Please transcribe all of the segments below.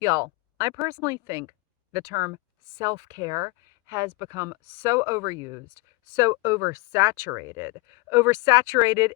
Y'all, I personally think the term self care has become so overused, so oversaturated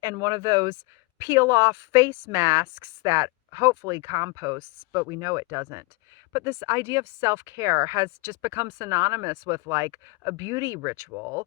in one of those peel off face masks that hopefully composts, but we know it doesn't. But this idea of self care has just become synonymous with like a beauty ritual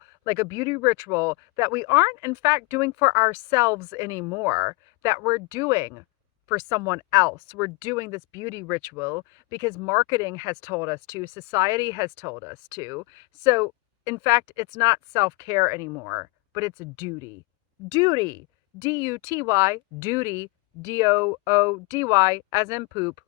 that we aren't, in fact, doing for ourselves anymore, that we're doing for someone else. We're doing this beauty ritual because marketing has told us to, society has told us to. So, in fact, it's not self care anymore, but it's a duty. Duty. D-U-T-Y, duty, D-O-O-D-Y, as in poop,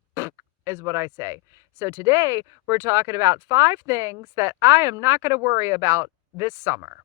is what I say. So, today we're talking about 5 things that I am not going to worry about this summer.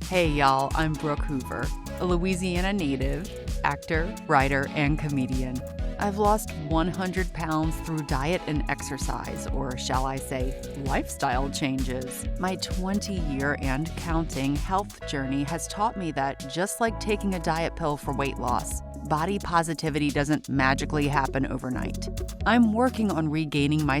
Hey y'all, I'm Brooke Hoover, a Louisiana native, actor, writer, and comedian. I've lost 100 pounds through diet and exercise, or shall I say, lifestyle changes. My 20-year and counting health journey has taught me that just like taking a diet pill for weight loss, body positivity doesn't magically happen overnight. I'm working on regaining my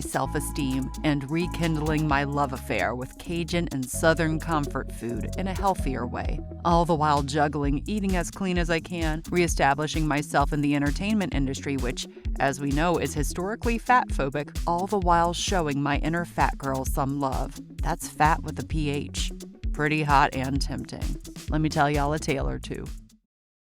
self-esteem and rekindling my love affair with Cajun and Southern comfort food in a healthier way, all the while juggling eating as clean as I can, reestablishing myself in the entertainment industry, which, as we know, is historically fat-phobic, all the while showing my inner fat girl some love. That's fat with a PH. Pretty hot and tempting. Let me tell y'all a tale or two.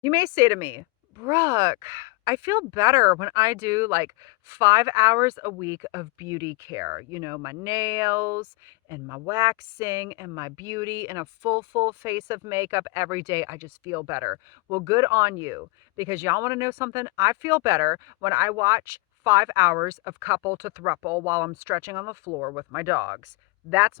You may say to me, Brooke, I feel better when I do like 5 hours a week of beauty care. My nails and my waxing and my beauty and a full face of makeup every day. I just feel better. Well, good on you, because y'all want to know something? I feel better when I watch 5 hours of couple to thruple while I'm stretching on the floor with my dogs. That's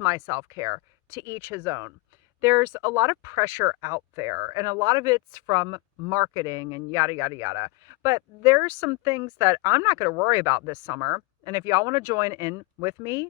my self care. To each his own. There's a lot of pressure out there, and a lot of it's from marketing and yada, yada, yada. But there's some things that I'm not going to worry about this summer. And if y'all want to join in with me,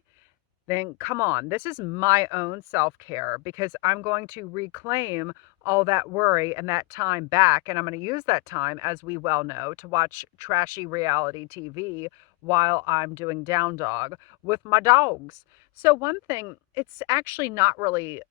then come on. This is my own self care because I'm going to reclaim all that worry and that time back. And I'm going to use that time, as we well know, to watch trashy reality TV while I'm doing down dog with my dogs. So, one thing, it's actually not really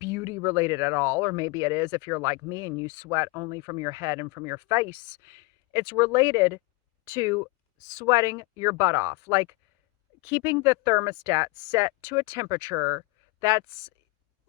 beauty related at all, or maybe it is if you're like me and you sweat only from your head and from your face. It's related to sweating your butt off, like keeping the thermostat set to a temperature that's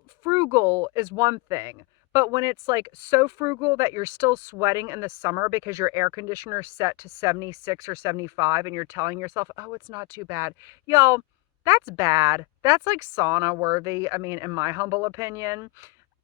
frugal is one thing. But when it's like so frugal that you're still sweating in the summer because your air conditioner's set to 76 or 75 and you're telling yourself, oh, it's not too bad. Y'all, that's bad. That's like sauna worthy. I mean, in my humble opinion,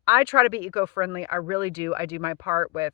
I try to be eco friendly. I really do. I do my part with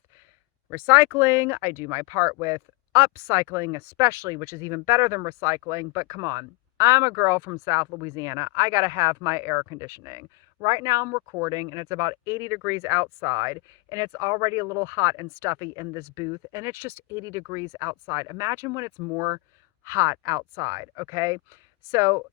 recycling. I do my part with upcycling, especially, which is even better than recycling. But come on, I'm a girl from South Louisiana. I got to have my air conditioning. Right now, I'm recording and it's about 80 degrees outside, and it's already a little hot and stuffy in this booth, and it's just 80 degrees outside. Imagine when it's more hot outside, okay? So,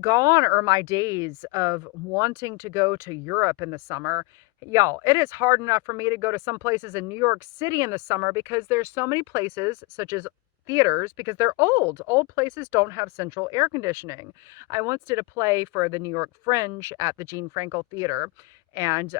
gone are my days of wanting to go to Europe in the summer. Y'all, it is hard enough for me to go to some places in New York City in the summer because there's so many places, such as theaters, because they're old. Old places don't have central air conditioning. I once did a play for the New York Fringe at the Gene Frankel Theater, and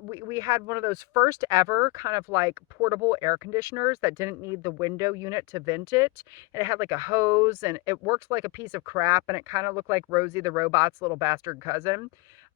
we had one of those first ever kind of like portable air conditioners that didn't need the window unit to vent it, and it had like a hose, and it worked like a piece of crap, and it kind of looked like Rosie the robot's little bastard cousin.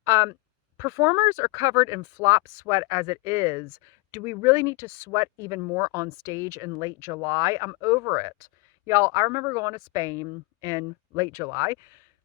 um, Performers are covered in flop sweat as it is. Do we really need to sweat even more on stage in late July? I'm over it. Y'all, I remember going to Spain in late July,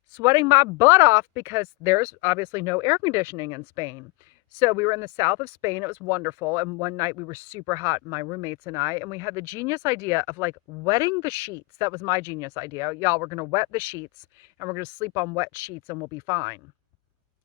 sweating my butt off because there's obviously no air conditioning in Spain. So we were in the south of Spain. It was wonderful. And one night we were super hot, my roommates and I, and we had the genius idea of like wetting the sheets. That was my genius idea. Y'all, we're going to wet the sheets and we're going to sleep on wet sheets and we'll be fine.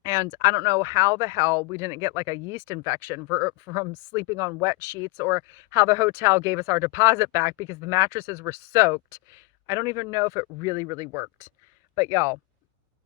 And I don't know how the hell we didn't get like a yeast infection from sleeping on wet sheets, or how the hotel gave us our deposit back because the mattresses were soaked. I don't even know if it really, really worked. But y'all,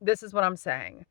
this is what I'm saying.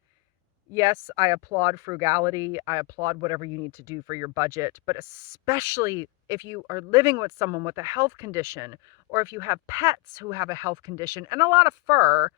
Yes, I applaud frugality. I applaud whatever you need to do for your budget, but especially if you are living with someone with a health condition or if you have pets who have a health condition and a lot of fur,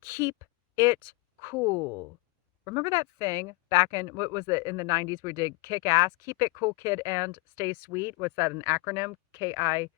keep it cool. Remember that thing back in, what was it, in the 90s we did kick ass, keep it cool, kid, and stay sweet? What's that, an acronym? KICKASS,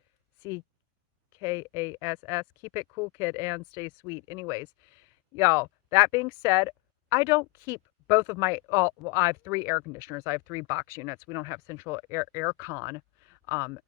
keep it cool, kid, and stay sweet. Anyways, y'all, that being said, I don't keep both of my, well, I have three air conditioners. I have three box units. We don't have central air con,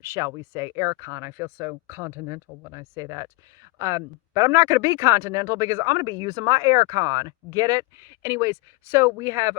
shall we say, air con. I feel so continental when I say that. But I'm not going to be continental because I'm going to be using my air con. Get it? Anyways, so we have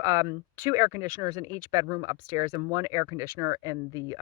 two air conditioners in each bedroom upstairs and one air conditioner in the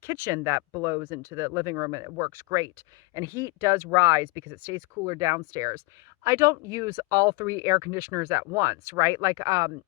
kitchen that blows into the living room, and it works great. And heat does rise because it stays cooler downstairs. I don't use all three air conditioners at once, right? Like,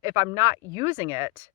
if I'm not using it,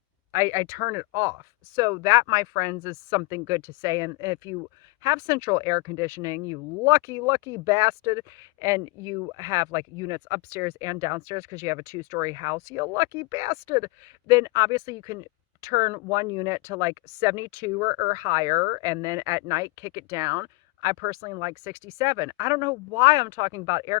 I turn it off. So that, my friends, is something good to say. And if you have central air conditioning, you lucky, lucky bastard, and you have like units upstairs and downstairs because you have a two-story house, you lucky bastard, then obviously you can turn one unit to like 72 or higher, and then at night kick it down. I personally like 67. I don't know why I'm talking about air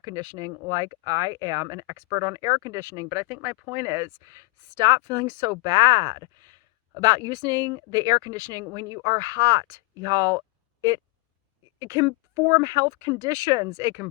conditioning like I am an expert on air conditioning, but I think my point is, stop feeling so bad about using the air conditioning when you are hot, y'all. It it can form health conditions. It can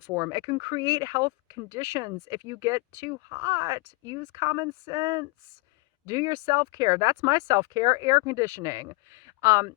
create health conditions if you get too hot. Use common sense. Do your self-care. That's my self-care, air conditioning.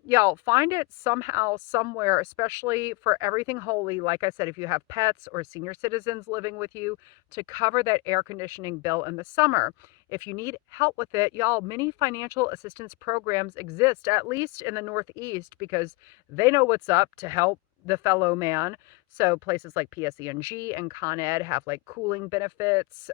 Y'all, find it somehow, somewhere, especially for everything holy. Like I said, if you have pets or senior citizens living with you, to cover that air conditioning bill in the summer. If you need help with it, y'all, many financial assistance programs exist, at least in the Northeast, because they know what's up to help the fellow man. So places like PSENG and Con Ed have like cooling benefits,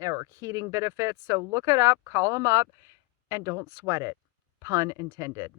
or heating benefits. So look it up, call them up, and don't sweat it. Pun intended.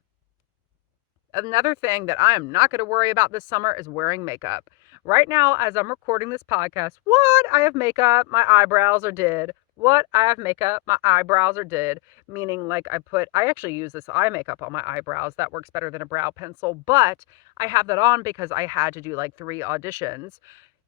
Another thing that I am not going to worry about this summer is wearing makeup. Right now, as I'm recording this podcast, what? I have makeup, my eyebrows are did. What? I have makeup, my eyebrows are did. Meaning, like, I actually use this eye makeup on my eyebrows. That works better than a brow pencil. But I have that on because I had to do like three auditions.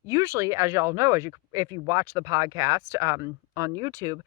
Usually, as y'all know, if you watch the podcast on YouTube,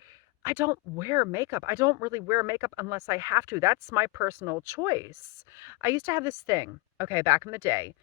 I don't wear makeup. I don't really wear makeup unless I have to. That's my personal choice. I used to have this thing, okay, back in the day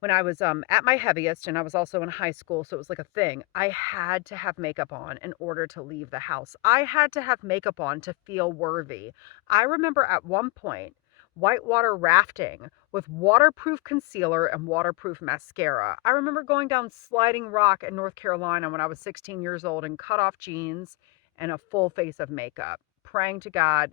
when I was at my heaviest, and I was also in high school, so it was like a thing. I had to have makeup on in order to leave the house. I had to have makeup on to feel worthy. I remember at one point whitewater rafting with waterproof concealer and waterproof mascara. I remember going down Sliding Rock in North Carolina when I was 16 years old in cut off jeans and a full face of makeup, praying to God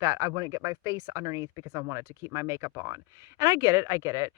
that I wouldn't get my face underneath because I wanted to keep my makeup on. And I get it. I get it.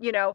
You know,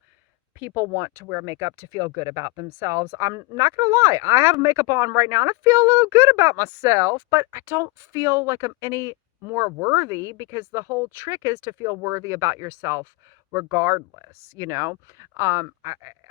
people want to wear makeup to feel good about themselves. I'm not gonna lie, I have makeup on right now and I feel a little good about myself, but I don't feel like I'm any more worthy, because the whole trick is to feel worthy about yourself regardless, you know?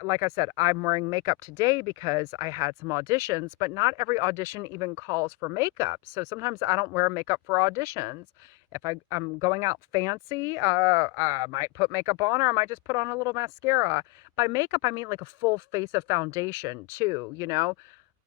Like I said, I'm wearing makeup today because I had some auditions, but not every audition even calls for makeup. So sometimes I don't wear makeup for auditions. If I'm going out fancy, I might put makeup on, or I might just put on a little mascara. By makeup, I mean like a full face of foundation too, you know?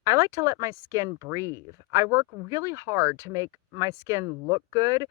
I like to let my skin breathe. I work really hard to make my skin look good,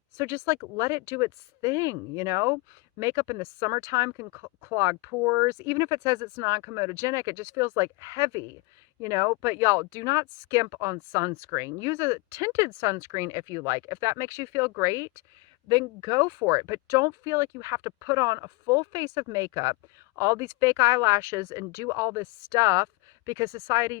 so just like let it do its thing, you know? Makeup in the summertime can clog pores. Even if it says it's non-comedogenic, it just feels like heavy, you know? But y'all, do not skimp on sunscreen. Use a tinted sunscreen if you like. If that makes you feel great, then go for it. But don't feel like you have to put on a full face of makeup, all these fake eyelashes, and do all this stuff because society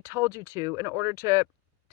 told you to in order to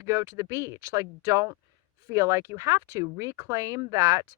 go to the beach. Like, don't feel like you have to reclaim that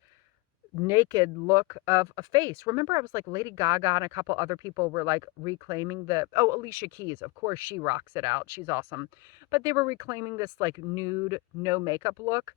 naked look of a face. Remember, I was like Lady Gaga and a couple other people were like reclaiming Alicia Keys, of course, she rocks it out. She's awesome. But they were reclaiming this like nude, no makeup look.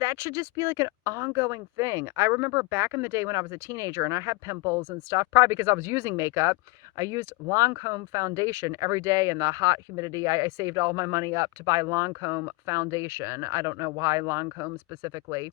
That should just be like an ongoing thing. I remember back in the day when I was a teenager and I had pimples and stuff, probably because I was using makeup. I used Lancome foundation every day in the hot humidity. I saved all my money up to buy Lancome foundation. I don't know why Lancome specifically.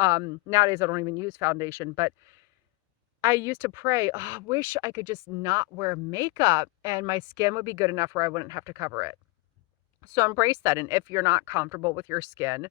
Nowadays I don't even use foundation, but I used to pray, oh, I wish I could just not wear makeup and my skin would be good enough where I wouldn't have to cover it. So embrace that. And if you're not comfortable with your skin,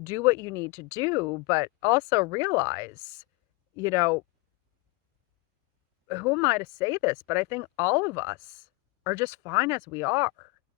do what you need to do, but also realize, you know, who am I to say this? But I think all of us are just fine as we are.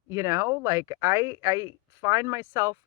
Like I find myself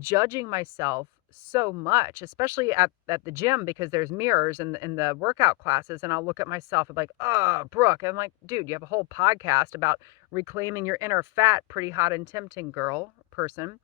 judging myself so much, especially at the gym because there's mirrors in the workout classes, and I'll look at myself and like, oh, Brooke. I'm like, dude, you have a whole podcast about reclaiming your inner fat, pretty hot and tempting girl person.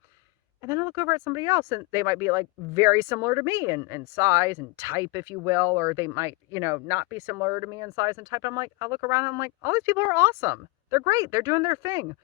And then I look over at somebody else and they might be like very similar to me in size and type, if you will, or they might, not be similar to me in size and type. I'm like, I look around and I'm like, all these people are awesome. They're great. They're doing their thing.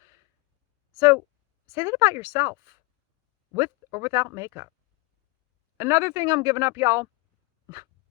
So say that about yourself with or without makeup. Another thing I'm giving up, y'all,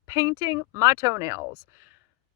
painting my toenails.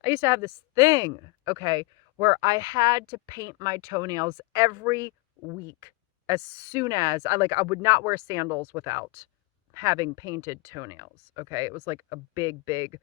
I used to have this thing, okay, where I had to paint my toenails every week as soon as I would not wear sandals without having painted toenails, okay? It was like a big, big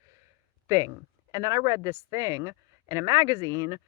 thing. And then I read this thing in a magazine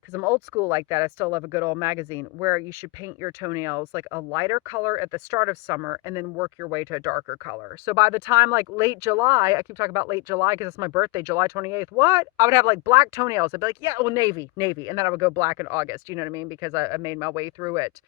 because I'm old school like that. I still love a good old magazine where you should paint your toenails like a lighter color at the start of summer and then work your way to a darker color. So by the time like late July, I keep talking about late July because it's my birthday, July 28th. What? I would have like black toenails. I'd be like, yeah, well, navy, navy. And then I would go black in August. You know what I mean? Because I made my way through it.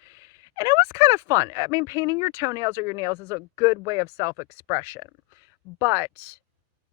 And it was kind of fun. I mean, painting your toenails or your nails is a good way of self expression. But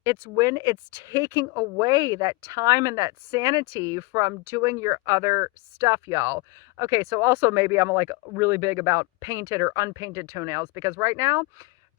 it's when it's taking away that time and that sanity from doing your other stuff, y'all. Okay, so also maybe I'm like really big about painted or unpainted toenails because right now,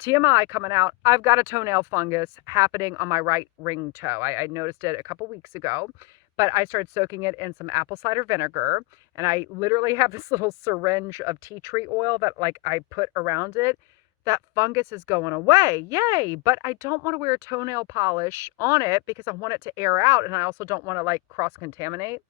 TMI coming out, I've got a toenail fungus happening on my right ring toe. I noticed it a couple weeks ago, but I started soaking it in some apple cider vinegar, and I literally have this little syringe of tea tree oil that like I put around it. That fungus is going away. Yay. But I don't want to wear toenail polish on it because I want it to air out and I also don't want to like cross contaminate.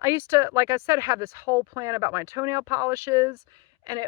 I used to, like I said, have this whole plan about my toenail polishes, and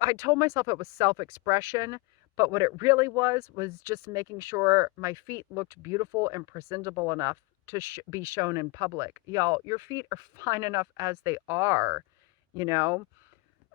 I told myself it was self-expression, but what it really was just making sure my feet looked beautiful and presentable enough to be shown in public. Y'all, your feet are fine enough as they are, you know?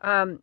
Um,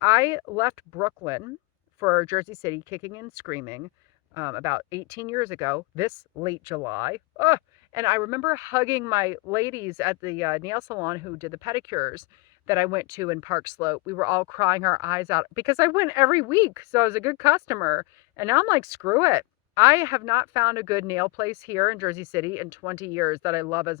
I left Brooklyn for Jersey City kicking and screaming about 18 years ago, this late July. Ugh. And I remember hugging my ladies at the nail salon who did the pedicures that I went to in Park Slope. We were all crying our eyes out because I went every week. So I was a good customer. And now I'm like, screw it. I have not found a good nail place here in Jersey City in 20 years that I love as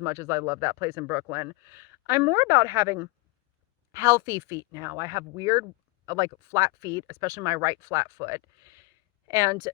much as I love that place in Brooklyn. I'm more about having healthy feet now. I have weird, like flat feet, especially my right flat foot. And,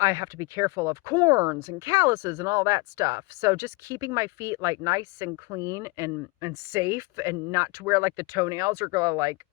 I have to be careful of corns and calluses and all that stuff. So just keeping my feet like nice and clean and safe and not to where like the toenails are going to like,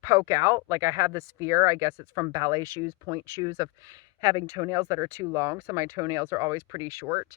poke out. Like I have this fear, I guess it's from ballet shoes, point shoes of having toenails that are too long. So my toenails are always pretty short.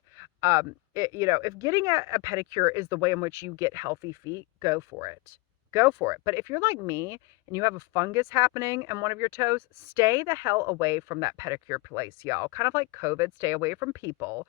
If getting a pedicure is the way in which you get healthy feet, go for it. Go for it. But if you're like me and you have a fungus happening in one of your toes, stay the hell away from that pedicure place, y'all. Kind of like COVID, stay away from people.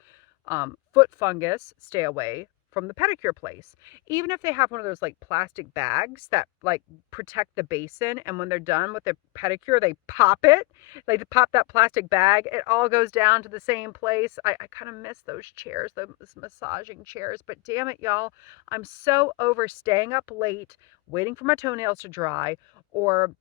Foot fungus, stay away from the pedicure place. Even if they have one of those like plastic bags that like protect the basin, and when they're done with the pedicure, they pop it. Like they pop that plastic bag, it all goes down to the same place. I kind of miss those chairs, those massaging chairs. But damn it, y'all, I'm so over staying up late, waiting for my toenails to dry, or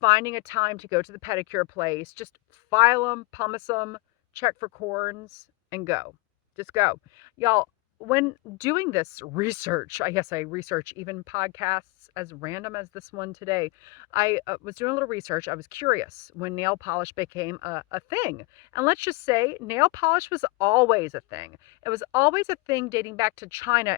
finding a time to go to the pedicure place. Just file them, pumice them, check for corns, and go. Just go. Y'all, when doing this research, I guess I research even podcasts as random as this one today. I was doing a little research. I was curious when nail polish became a thing. And let's just say nail polish was always a thing. It was always a thing dating back to China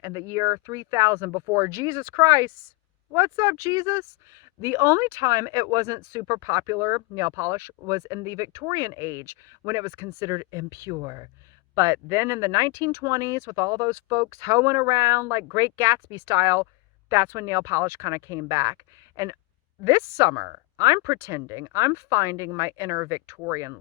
in the year 3000 before Jesus Christ. What's up, Jesus? The only time it wasn't super popular, nail polish, was in the Victorian age when it was considered impure. But then in the 1920s, with all those folks hoeing around like Great Gatsby style, that's when nail polish kind of came back. And this summer, I'm pretending I'm finding my inner Victorian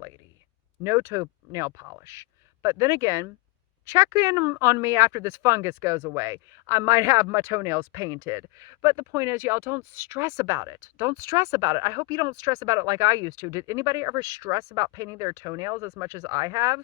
lady. No toe nail polish. But then again, check in on me after this fungus goes away. I might have my toenails painted. But the point is, y'all, don't stress about it. Don't stress about it. I hope you don't stress about it like I used to. Did anybody ever stress about painting their toenails as much as I have?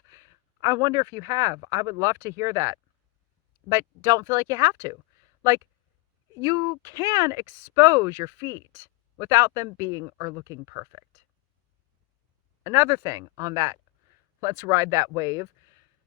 I wonder if you have. I would love to hear that. But don't feel like you have to. Like, you can expose your feet without them being or looking perfect. Another thing on that, let's ride that wave.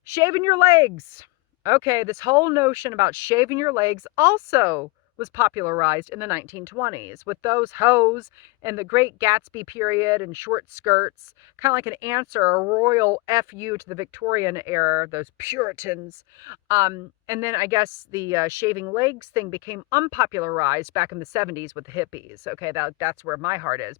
Shaving your legs. Okay, this whole notion about shaving your legs also was popularized in the 1920s with those hoes and the Great Gatsby period and short skirts, kind of like an answer, a royal FU to the Victorian era, those Puritans. And then I guess the shaving legs thing became unpopularized back in the 70s with the hippies. Okay, that's where my heart is,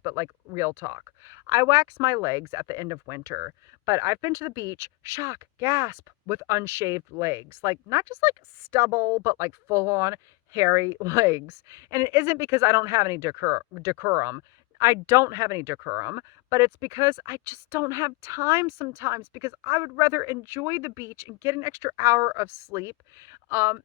but like real talk. I wax my legs at the end of winter, but I've been to the beach, shock, gasp, with unshaved legs. Like, not just like stubble, but like full on hairy legs. And it isn't because I don't have any decorum. I don't have any decorum, but it's because I just don't have time sometimes because I would rather enjoy the beach and get an extra hour of sleep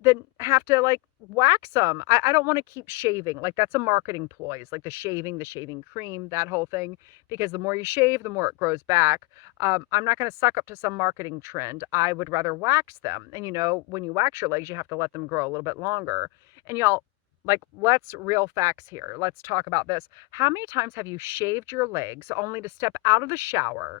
than have to like wax them. I don't want to keep shaving. Like, that's a marketing ploy. It's like the shaving cream, that whole thing. Because the more you shave, the more it grows back. I'm not going to suck up to some marketing trend. I would rather wax them. And when you wax your legs, you have to let them grow a little bit longer. And y'all, like, let's real facts here. Let's talk about this. How many times have you shaved your legs only to step out of the shower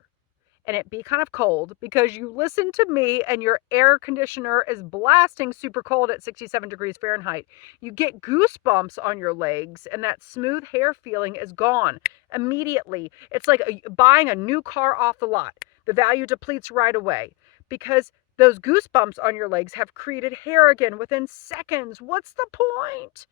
and it be kind of cold because you listen to me and your air conditioner is blasting super cold at 67 degrees Fahrenheit? You get goosebumps on your legs and that smooth hair feeling is gone immediately. It's like buying a new car off the lot. The value depletes right away because those goosebumps on your legs have created hair again within seconds. What's the point?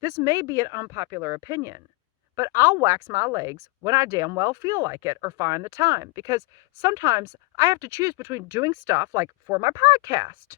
This may be an unpopular opinion, but I'll wax my legs when I damn well feel like it or find the time because sometimes I have to choose between doing stuff like for my podcast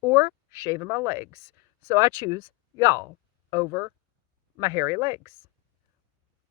or shaving my legs. So I choose y'all over my hairy legs.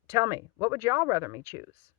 Tell me, what would y'all rather me choose?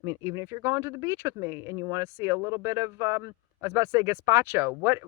I mean, even if you're going to the beach with me and you want to see a little bit of, I was about to say gazpacho. What?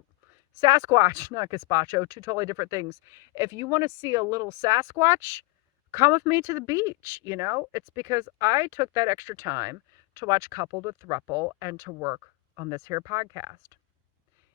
Sasquatch, not gazpacho, two totally different things. If you want to see a little Sasquatch, come with me to the beach. It's because I took that extra time to watch Couple to Thruple and to work on this here podcast.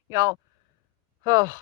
Y'all,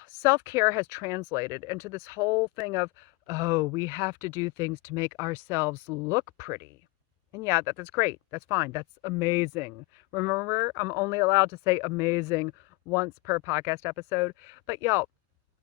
self-care has translated into this whole thing of, oh, we have to do things to make ourselves look pretty. And yeah, that's great. That's fine. That's amazing. Remember, I'm only allowed to say amazing once per podcast episode. But y'all,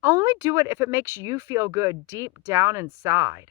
only do it if it makes you feel good deep down inside.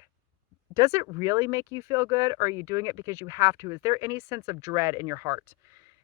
Does it really make you feel good, or are you doing it because you have to? Is there any sense of dread in your heart?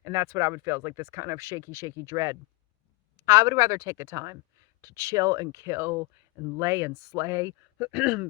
And that's what I would feel is like this kind of shaky, shaky dread. I would rather take the time to chill and kill and lay and slay,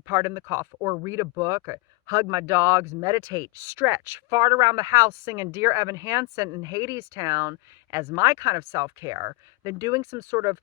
pardon the cough, or read a book, hug my dogs, meditate, stretch, fart around the house singing Dear Evan Hansen in Hadestown as my kind of self-care than doing some sort of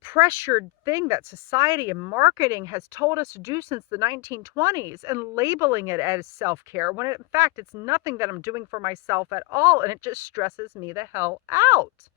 pressured thing that society and marketing has told us to do since the 1920s and labeling it as self-care when in fact it's nothing that I'm doing for myself at all, and it just stresses me the hell out.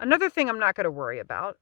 Another thing I'm not going to worry about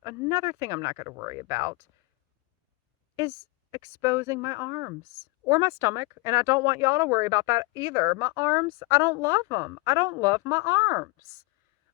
is exposing my arms or my stomach. And I don't want y'all to worry about that either. My arms, I don't love them. I don't love my arms.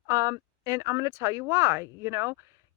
And I'm going to tell you why.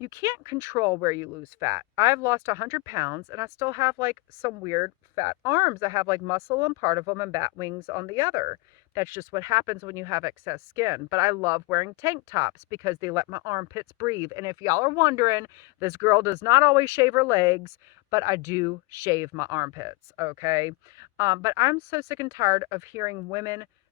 You can't control where you lose fat. I've lost 100 pounds and I still have like some weird fat arms. I have like muscle on part of them and bat wings on the other. That's just what happens when you have excess skin. But I love wearing tank tops because they let my armpits breathe. And if y'all are wondering, this girl does not always shave her legs, but I do shave my armpits, okay? But I'm so sick and tired of hearing women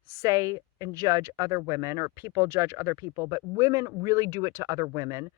say and judge other women, or people judge other people, but women really do it to other women.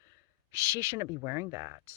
She shouldn't be wearing that.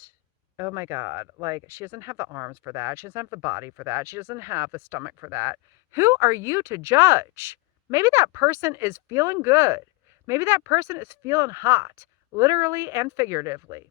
Oh my God. Like, she doesn't have the arms for that. She doesn't have the body for that. She doesn't have the stomach for that. Who are you to judge? Maybe that person is feeling good. Maybe that person is feeling hot, literally and figuratively.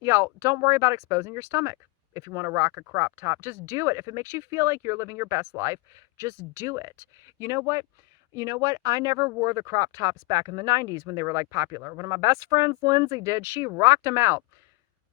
Y'all, don't worry about exposing your stomach. If you want to rock a crop top, just do it. If it makes you feel like you're living your best life, just do it. You know what? You know what? I never wore the crop tops back in the 90s when they were like popular. One of my best friends, Lindsay, did. She rocked them out.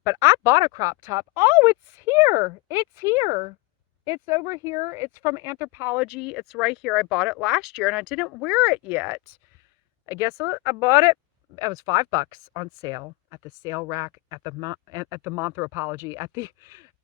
But I bought a crop top. Oh, it's here. It's here. It's over here. It's from Anthropologie. It's right here. I bought it last year and I didn't wear it yet. I guess I bought it. It was $5 on sale at the sale rack at the Monthropology at the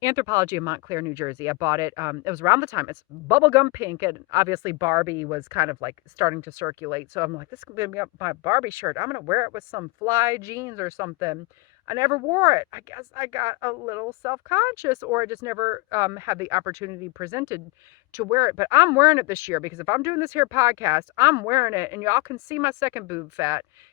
Anthropology in Montclair, New Jersey. I bought it. It was around the time it's bubblegum pink, and obviously Barbie was kind of like starting to circulate. So I'm like, this is gonna be my Barbie shirt. I'm gonna wear it with some fly jeans or something. I never wore it. I guess I got a little self-conscious, or I just never had the opportunity presented to wear it. But I'm wearing it this year because if I'm doing this here podcast, I'm wearing it, and y'all can see my second boob fat,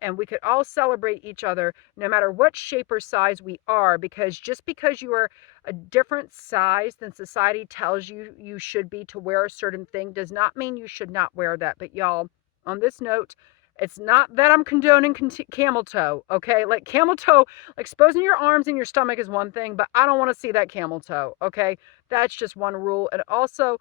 and we could all celebrate each other no matter what shape or size we are. Because just because you are a different size than society tells you you should be to wear a certain thing does not mean you should not wear that. But y'all, on this note, it's not that I'm condoning camel toe, okay? Like camel toe, exposing your arms and your stomach is one thing, but I don't want to see that camel toe, okay? That's just one rule. And also,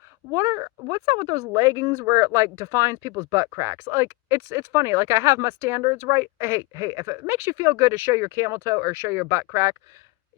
what's up with those leggings where it like defines people's butt cracks? Like it's funny. Like I have my standards, right? Hey, if it makes you feel good to show your camel toe or show your butt crack,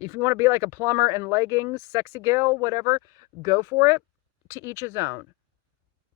if you want to be like a plumber in leggings, sexy girl, whatever, go for it. To each his own.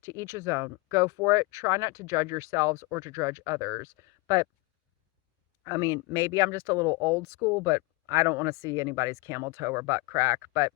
To each his own. Go for it. Try not to judge yourselves or to judge others. But I mean, maybe I'm just a little old school, but I don't want to see anybody's camel toe or butt crack. But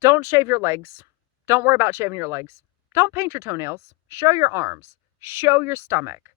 don't shave your legs. Don't worry about shaving your legs. Don't paint your toenails. Show your arms. Show your stomach.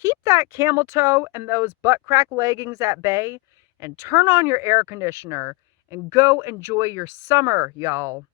Keep that camel toe and those butt crack leggings at bay and turn on your air conditioner and go enjoy your summer, y'all.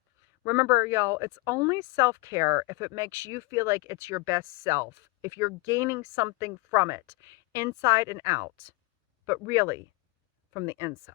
Remember, y'all, it's only self-care if it makes you feel like it's your best self, if you're gaining something from it, inside and out, but really from the inside.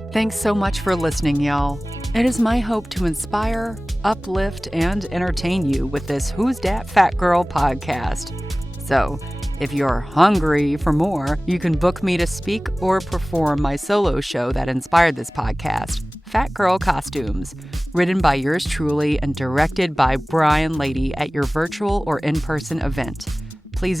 Thanks so much for listening, y'all. It is my hope to inspire, uplift, and entertain you with this Who's Dat Fat Girl podcast. So, if you're hungry for more, you can book me to speak or perform my solo show that inspired this podcast, Fat Girl Costumes, written by yours truly and directed by Brian Lady at your virtual or in-person event. Please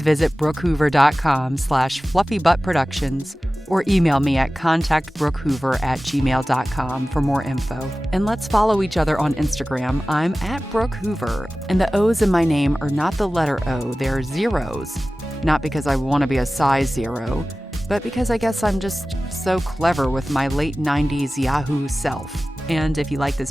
visit brookhoover.com/fluffybuttproductions or email me at contactbrookhoover@gmail.com for more info. And let's follow each other on Instagram. I'm at Brooke Hoover, and the O's in my name are not the letter O, they're zeros. Not because I want to be a size 0, but because I guess I'm just so clever with my late 90s Yahoo self. And if you like this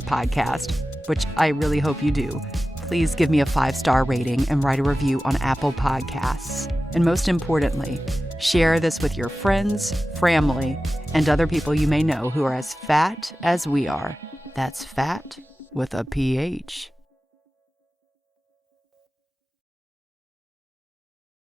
podcast, which I really hope you do, please give me a 5-star rating and write a review on Apple Podcasts. And most importantly, share this with your friends, family, and other people you may know who are as fat as we are. That's fat with a PH.